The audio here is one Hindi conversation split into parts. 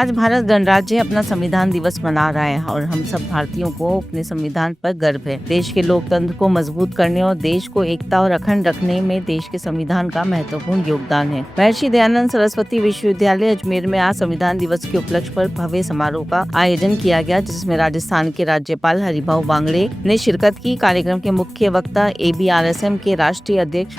आज भारत गणराज्य अपना संविधान दिवस मना रहा है और हम सब भारतीयों को अपने संविधान पर गर्व है। देश के लोकतंत्र को मजबूत करने और देश को एकता और अखंड रखने में देश के संविधान का महत्वपूर्ण योगदान है। महर्षि दयानंद सरस्वती विश्वविद्यालय अजमेर में आज संविधान दिवस के उपलक्ष्य पर भव्य समारोह का आयोजन किया गया, जिसमें राजस्थान के राज्यपाल हरिभाऊ बांगड़े ने शिरकत की। कार्यक्रम के मुख्य वक्ता ABRSM के राष्ट्रीय अध्यक्ष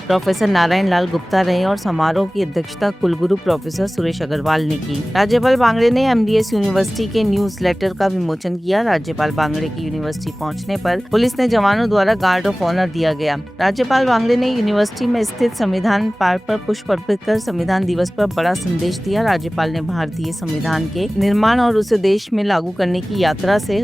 प्रोफेसर नारायण लाल गुप्ता रहे और समारोह की अध्यक्षता कुलगुरु प्रोफेसर सुरेश अग्रवाल ने की। राज्यपाल बांगड़े ने MDS यूनिवर्सिटी के न्यूज़लेटर का विमोचन किया। राज्यपाल बांगड़े की यूनिवर्सिटी पहुंचने पर पुलिस ने जवानों द्वारा गार्ड ऑफ ऑनर दिया गया। राज्यपाल बांगड़े ने यूनिवर्सिटी में स्थित संविधान पार्क पर पुष्प अर्पित कर संविधान दिवस पर बड़ा संदेश दिया। राज्यपाल ने भारतीय संविधान के निर्माण और उसे देश में लागू करने की यात्रा से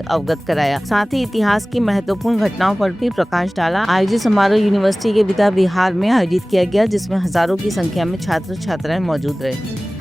अवगत कराया। साथ ही इतिहास की महत्वपूर्ण घटनाओं पर भी प्रकाश डाला। आयोजित समारोह यूनिवर्सिटी के विद्या विहार में आयोजित किया गया, जिसमें हजारों की संख्या में छात्र छात्राएं मौजूद रहे।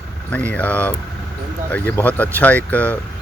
ये बहुत अच्छा एक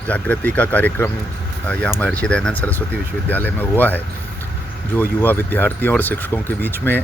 जागृति का कार्यक्रम यहाँ महर्षि दयानंद सरस्वती विश्वविद्यालय में हुआ है, जो युवा विद्यार्थियों और शिक्षकों के बीच में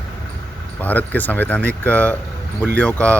भारत के संवैधानिक मूल्यों का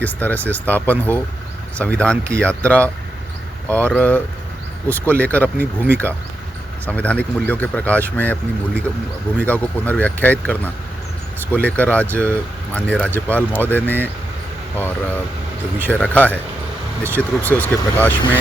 किस तरह से स्थापन हो, संविधान की यात्रा और उसको लेकर अपनी भूमिका, संवैधानिक मूल्यों के प्रकाश में अपनी भूमिका को पुनर्व्याख्यायित करना, इसको लेकर आज माननीय राज्यपाल महोदय ने और जो विषय रखा है, निश्चित रूप से उसके प्रकाश में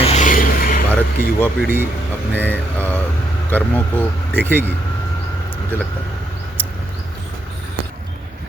भारत की युवा पीढ़ी अपने कर्मों को देखेगी, मुझे लगता है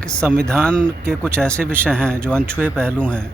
कि संविधान के कुछ ऐसे विषय हैं जो अनछुए पहलू हैं।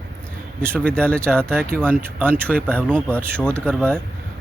विश्वविद्यालय चाहता है कि वो अनछुए पहलुओं पर शोध करवाए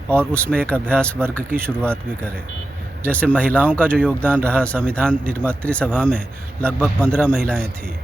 और उसमें एक अभ्यास वर्ग की शुरुआत भी करे। जैसे महिलाओं का जो योगदान रहा, संविधान निर्मात्री सभा में लगभग 15 महिलाएं थीं।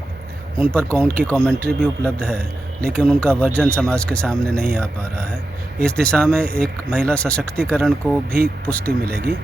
उन पर उनकी कमेंट्री भी उपलब्ध है, लेकिन उनका वर्जन समाज के सामने नहीं आ पा रहा है। इस दिशा में एक महिला सशक्तिकरण को भी पुष्टि मिलेगी।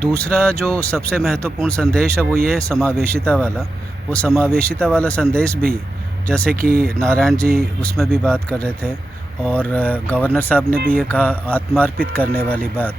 दूसरा जो सबसे महत्वपूर्ण संदेश है वो ये है समावेशिता वाला। वो समावेशिता वाला संदेश भी, जैसे कि नारायण जी उसमें भी बात कर रहे थे और गवर्नर साहब ने भी ये कहा, आत्मार्पित करने वाली बात।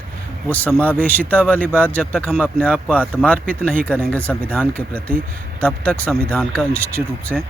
वो समावेशिता वाली बात, जब तक हम अपने आप को आत्मार्पित नहीं करेंगे संविधान के प्रति, तब तक संविधान का निश्चित रूप से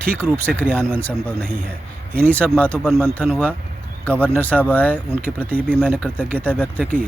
ठीक रूप से क्रियान्वयन संभव नहीं है। इन्हीं सब बातों पर मंथन हुआ। गवर्नर साहब आए, उनके प्रति भी मैंने कृतज्ञता व्यक्त की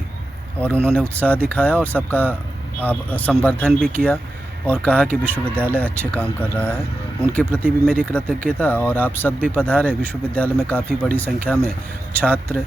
और उन्होंने उत्साह दिखाया और सबका संवर्धन भी किया और कहा कि विश्वविद्यालय अच्छे काम कर रहा है। उनके प्रति भी मेरी कृतज्ञता। और आप सब भी पधारे। विश्वविद्यालय में काफ़ी बड़ी संख्या में छात्र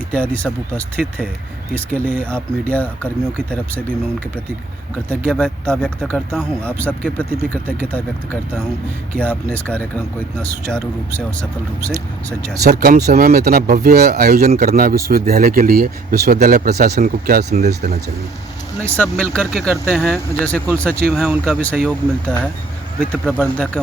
इत्यादि सब उपस्थित थे। इसके लिए आप मीडिया कर्मियों की तरफ से भी मैं उनके प्रति कृतज्ञता व्यक्त करता हूं। आप सबके प्रति भी कृतज्ञता व्यक्त करता हूं कि आपने इस कार्यक्रम को इतना सुचारू रूप से और सफल रूप से संचालित। सर, कम समय में इतना भव्य आयोजन करना विश्वविद्यालय के लिए, विश्वविद्यालय प्रशासन को क्या संदेश देना चाहिए? नहीं, सब मिल कर के करते हैं। जैसे कुल सचिव हैं, उनका भी सहयोग मिलता है। वित्त प्रबंधक है,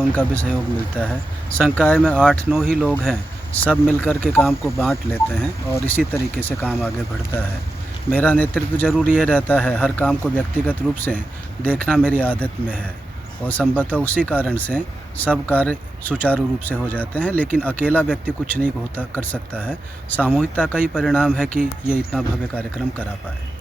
उनका भी सहयोग मिलता है। संकाय में 8-9 ही लोग हैं, सब मिल कर के काम को बांट लेते हैं और इसी तरीके से काम आगे बढ़ता है। मेरा नेतृत्व जरूर ये रहता है, हर काम को व्यक्तिगत रूप से देखना मेरी आदत में है और संभवतः उसी कारण से सब कार्य सुचारू रूप से हो जाते हैं। लेकिन अकेला व्यक्ति कुछ नहीं कर सकता है। सामूहिकता का ही परिणाम है कि ये इतना भव्य कार्यक्रम करा पाए।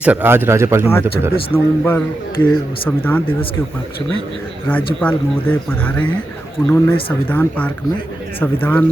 सर, आज राज्यपाल जी महोदय 26 नवंबर के संविधान दिवस के उपलक्ष्य में राज्यपाल महोदय पधारे हैं। उन्होंने संविधान पार्क में संविधान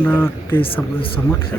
के समक्ष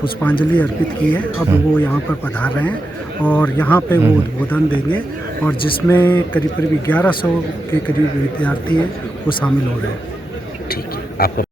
पुष्पांजलि अर्पित की है। अब वो यहाँ पर पधार रहे हैं और यहाँ पे वो उद्बोधन देंगे और जिसमें करीब 1100 के करीब विद्यार्थी हैं, वो शामिल हो रहे हैं। ठीक है। आपका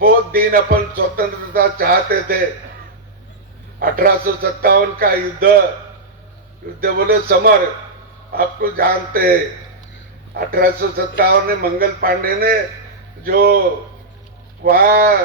बहुत दिन अपन स्वतंत्रता चाहते थे। 1857 का युद्ध बोले समर, आपको जानते हैं। 1857 में मंगल पांडे ने, जो वहाँ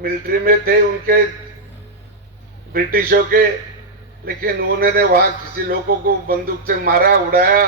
मिलिट्री में थे उनके, ब्रिटिशों के, लेकिन उन्होंने वहाँ किसी लोगों को बंदूक से मारा, उड़ाया,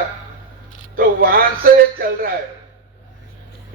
तो वहां से चल रहा है।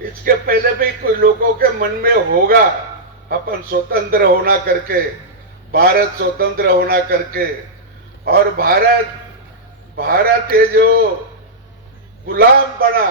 इसके पहले भी कोई लोगों के मन में होगा अपन स्वतंत्र होना करके, भारत स्वतंत्र होना करके, और भारत ये जो गुलाम बना,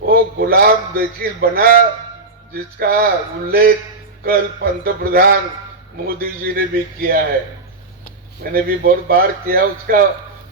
वो गुलाम देखिए बना, जिसका उल्लेख कल पंतप्रधान मोदी जी ने भी किया है। मैंने भी बहुत बार किया उसका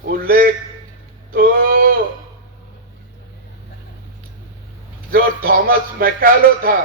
उल्लेख। तो जो थॉमस मैकालो था,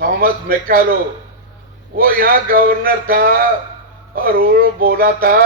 थॉमस मैकालो, वो यहाँ गवर्नर था और वो बोला था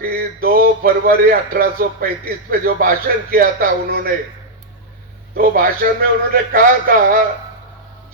कि 2 फरवरी 1835 में जो भाषण किया था उन्होंने, तो भाषण में उन्होंने कहा था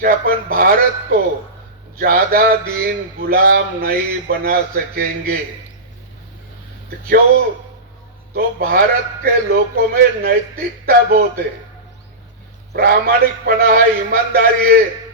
कि अपन भारत को ज्यादा दिन गुलाम नहीं बना सकेंगे। तो क्यों? तो भारत के लोगों में नैतिकता बहुत है, प्रामाणिकपना है, ईमानदारी है,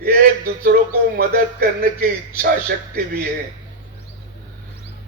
एक दूसरों को मदद करने की इच्छा शक्ति भी है।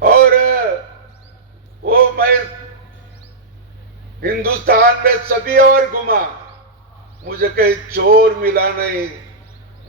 और वो मैं हिंदुस्तान में सभी और घुमा, मुझे कहीं चोर मिला नहीं,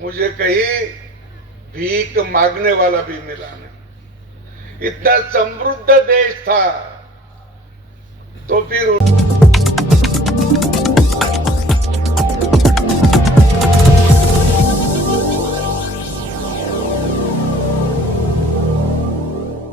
मुझे कहीं भीख मांगने वाला भी मिला नहीं। इतना समृद्ध देश था। तो फिर